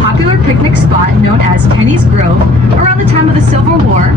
popular picnic spot known as Kenny's Grove around the time of the Civil War.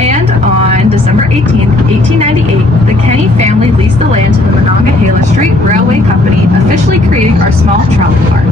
And on December 18th, 1898, the Kenny family leased the land to the Monongahela Street Railway Company, officially creating our small travel park.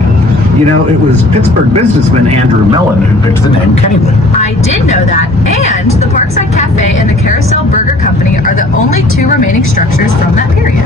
You know, it was Pittsburgh businessman Andrew Mellon who picked the name Kennywood. I did know that, and the Parkside Cafe and the Carousel Burger Company are the only two remaining structures from that period.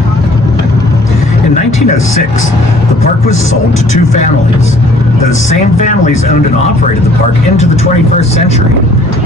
In 1906, the park was sold to two families. Those same families owned and operated the park into the 21st century,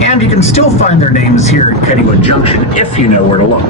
and you can still find their names here at Kennywood Junction if you know where to look.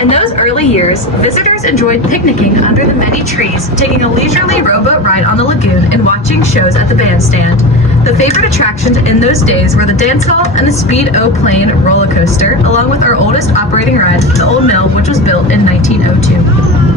In those early years, visitors enjoyed picnicking under the many trees, taking a leisurely rowboat ride on the lagoon, and watching shows at the bandstand. The favorite attractions in those days were the dance hall and the Speed-O-Plane roller coaster, along with our oldest operating ride, the Old Mill, which was built in 1902.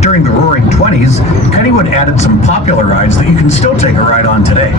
During the Roaring 20s, Kennywood added some popular rides that you can still take a ride on today.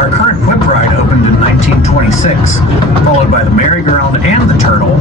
Our current whip ride opened in 1926, followed by the merry-go-round and the turtle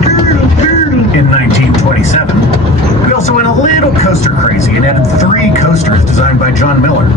in 1927. We also went a little coaster crazy and added 3 coasters designed by John Miller.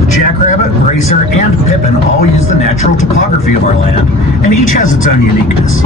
The Jackrabbit, Racer, and Pippin all use the natural topography of our land, and each has its own uniqueness.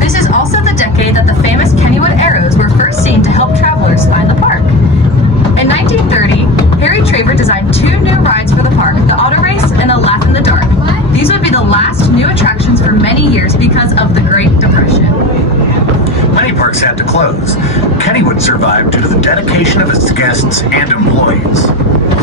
This is also the decade that the famous Kennywood arrows were first seen to help travelers find the park. In 1930, Harry Traver designed 2 new rides for the park, the Auto Race and the Laugh in the Dark. These would be the last new attractions for many years because of the Great Depression. Many parks had to close. Kennywood survived due to the dedication of its guests and employees.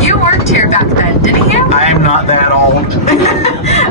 You worked here back then, didn't you? I'm not that old.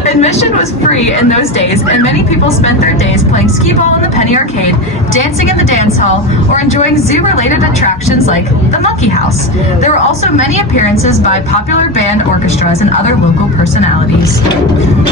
Admission was free in those days, and many people spent their days playing skee ball in the Penny Arcade, dancing in the dance hall, or enjoying zoo-related attractions like the Monkey House. There were also many appearances by popular band orchestras and other local personalities.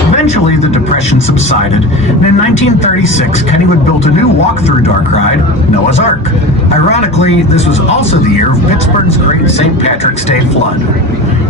Eventually, the Depression subsided, and in 1936, Kennywood built a new walk-through dark ride, Noah's Ark. Ironically, this was also the year of Pittsburgh's great St. Patrick's Day flood.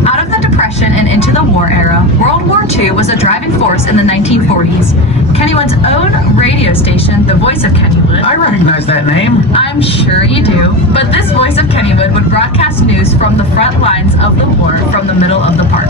Out of the Depression and into the war era, World War II was a driving force in the 1940s. Kennywood's own radio station, The Voice of Kennywood. I recognize that name. I'm sure you do. But this Voice of Kennywood would broadcast news from the front lines of the war from the middle of the park.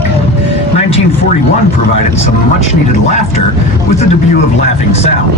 1941 provided some much-needed laughter with the debut of Laughing Sal.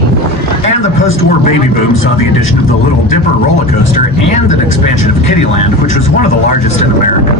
And the post-war baby boom saw the addition of the Little Dipper roller coaster and an expansion of Kittyland, which was one of the largest in America.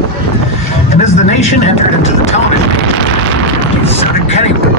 And as the nation entered into the television age, so did Kennywood.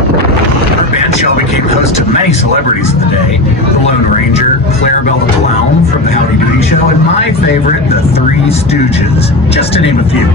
Our bandshell became host to many celebrities of the day: the Lone Ranger, Clarabelle the Clown from the Howdy Doody Show, and my favorite, the Three Stooges, just to name a few.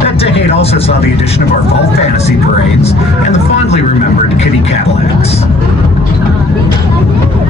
That decade also saw the addition of our fall fantasy parades and the fondly remembered Kitty Cadillacs.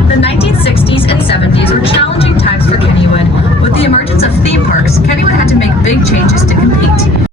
The 1960s and 70s were challenging times for Kennywood. With the emergence of theme parks, Kennywood had to make big changes to compete.